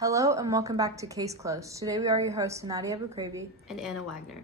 Hello and welcome back to Case Closed. Today we are your hosts, Nadia Bukravi and Anna Wagner.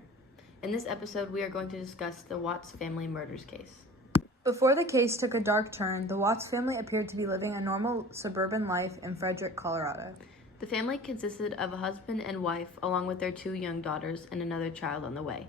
In this episode, we are going to discuss the Watts family murders case. Before the case took a dark turn, the Watts family appeared to be living a normal suburban life in Frederick, Colorado. The family consisted of a husband and wife, along with their 2 young daughters and another child on the way.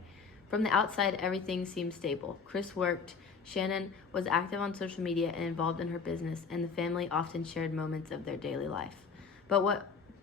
From the outside, everything seemed stable. Chris worked, Shannon was active on social media and involved in her business, and the family often shared moments of their daily life.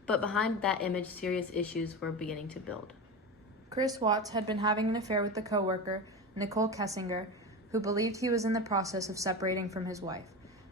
But behind that image, serious issues were beginning to build. Chris Watts had been having an affair with the co-worker, Nicole Kessinger, who believed he was in the process of separating from his wife.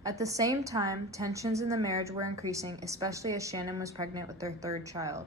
At the same time, tensions in the marriage were increasing, especially as Shannon was pregnant with their 3rd child.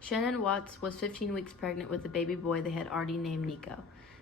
Shannon Watts was 15 weeks pregnant with a baby boy they had already named Nico.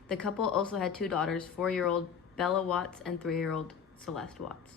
The couple also had 2 daughters, 4-year-old Bella Watts and 3-year-old Celeste Watts.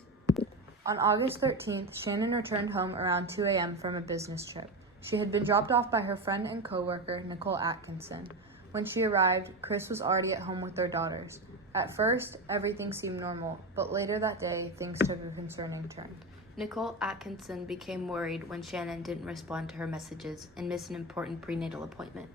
On August 13th, Shannon returned home around 2 a.m. from a business trip. She had been dropped off by her friend and co-worker, Nicole Atkinson. When she arrived, Chris was already at home with their daughters. At first, everything seemed normal, but later that day, things took a concerning turn. Nicole Atkinson became worried when Shannon didn't respond to her messages and missed an important prenatal appointment.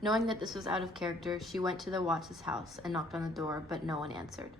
Knowing that this was out of character, she went to the Watts' house and knocked on the door, but no one answered.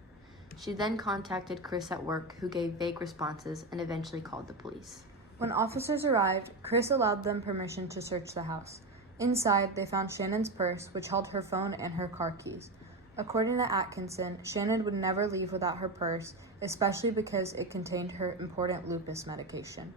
She then contacted Chris at work, who gave vague responses and eventually called the police. When officers arrived, Chris allowed them permission to search the house. Inside, they found Shannon's purse, which held her phone and her car keys. According to Atkinson, Shannon would never leave without her purse, especially because it contained her important lupus medication.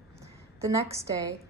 The next day,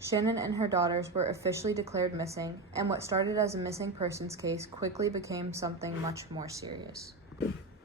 Shannon and her daughters were officially declared missing, and what started as a missing persons case quickly became something much more serious.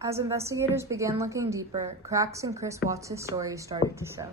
As investigators began looking deeper, cracks in Chris Watts' story started to show.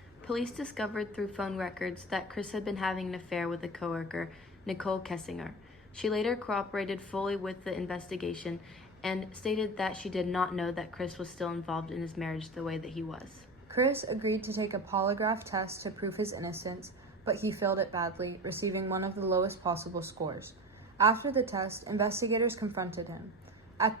Police discovered through phone records that Chris had been having an affair with a coworker, Nicole Kessinger. She later cooperated fully with the investigation and stated that she did not know that Chris was still involved in his marriage the way that he was. Chris agreed to take a polygraph test to prove his innocence, but he failed it badly, receiving one of the lowest possible scores. After the test, investigators confronted him. At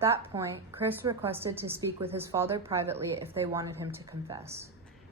that point, Chris requested to speak with his father privately if they wanted him to confess.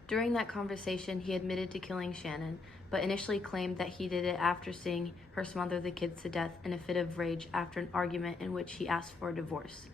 During that conversation, he admitted to killing Shannon, but initially claimed that he did it after seeing her smother the kids to death in a fit of rage after an argument in which he asked for a divorce.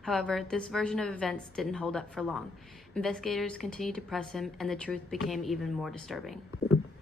However, this version of events didn't hold up for long. Investigators continued to press him, and the truth became even more disturbing.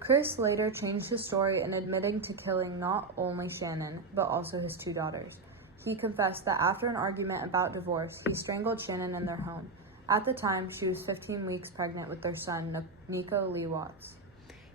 Chris later changed his story in admitting to killing not only Shannon, but also his 2 daughters. He confessed that after an argument about divorce, he strangled Shannon in their home. At the time, she was 15 weeks pregnant with their son, Nico Lee Watts.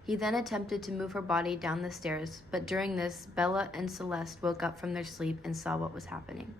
He then attempted to move her body down the stairs, but during this, Bella and Celeste woke up from their sleep and saw what was happening.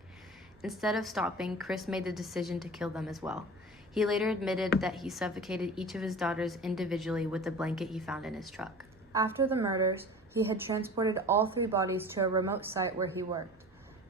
Instead of stopping, Chris made the decision to kill them as well. He later admitted that he suffocated each of his daughters individually with the blanket he found in his truck. After the murders, he had transported all 3 bodies to a remote site where he worked.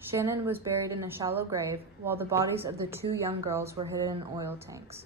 Shannon was buried in a shallow grave, while the bodies of the 2 young girls were hidden in oil tanks.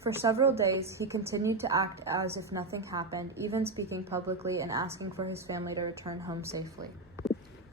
For several days, he continued to act as if nothing happened, even speaking publicly and asking for his family to return home safely.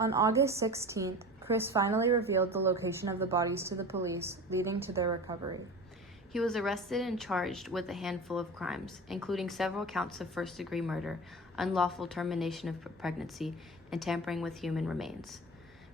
On August 16th, Chris finally revealed the location of the bodies to the police, leading to their recovery. He was arrested and charged with a handful of crimes, including several counts of first-degree murder, unlawful termination of pregnancy, and tampering with human remains.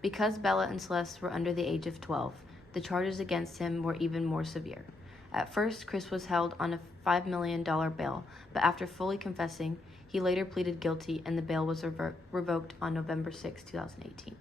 Because Bella and Celeste were under the age of 12, the charges against him were even more severe. At first, Chris was held on a $5 million bail, but after fully confessing, he later pleaded guilty and the bail was revoked on November 6, 2018.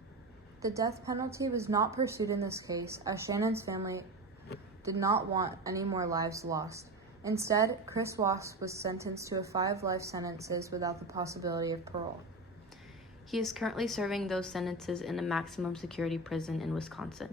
The death penalty was not pursued in this case, as Shannon's family did not want any more lives lost. Instead, Chris Watts was sentenced to 5 life sentences without the possibility of parole. He is currently serving those sentences in a maximum security prison in Wisconsin.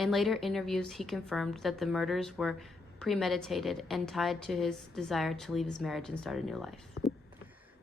In later interviews, he confirmed that the murders were premeditated and tied to his desire to leave his marriage and start a new life.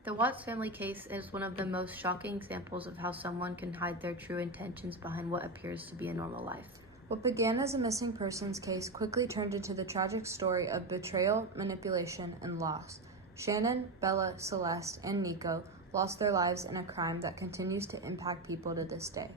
The Watts family case is one of the most shocking examples of how someone can hide their true intentions behind what appears to be a normal life. What began as a missing persons case quickly turned into the tragic story of betrayal, manipulation, and loss. Shannon, Bella, Celeste, and Nico lost their lives in a crime that continues to impact people to this day.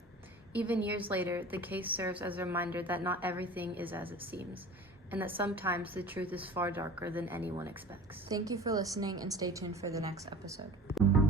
Even years later, the case serves as a reminder that not everything is as it seems, and that sometimes the truth is far darker than anyone expects. Thank you for listening, and stay tuned for the next episode.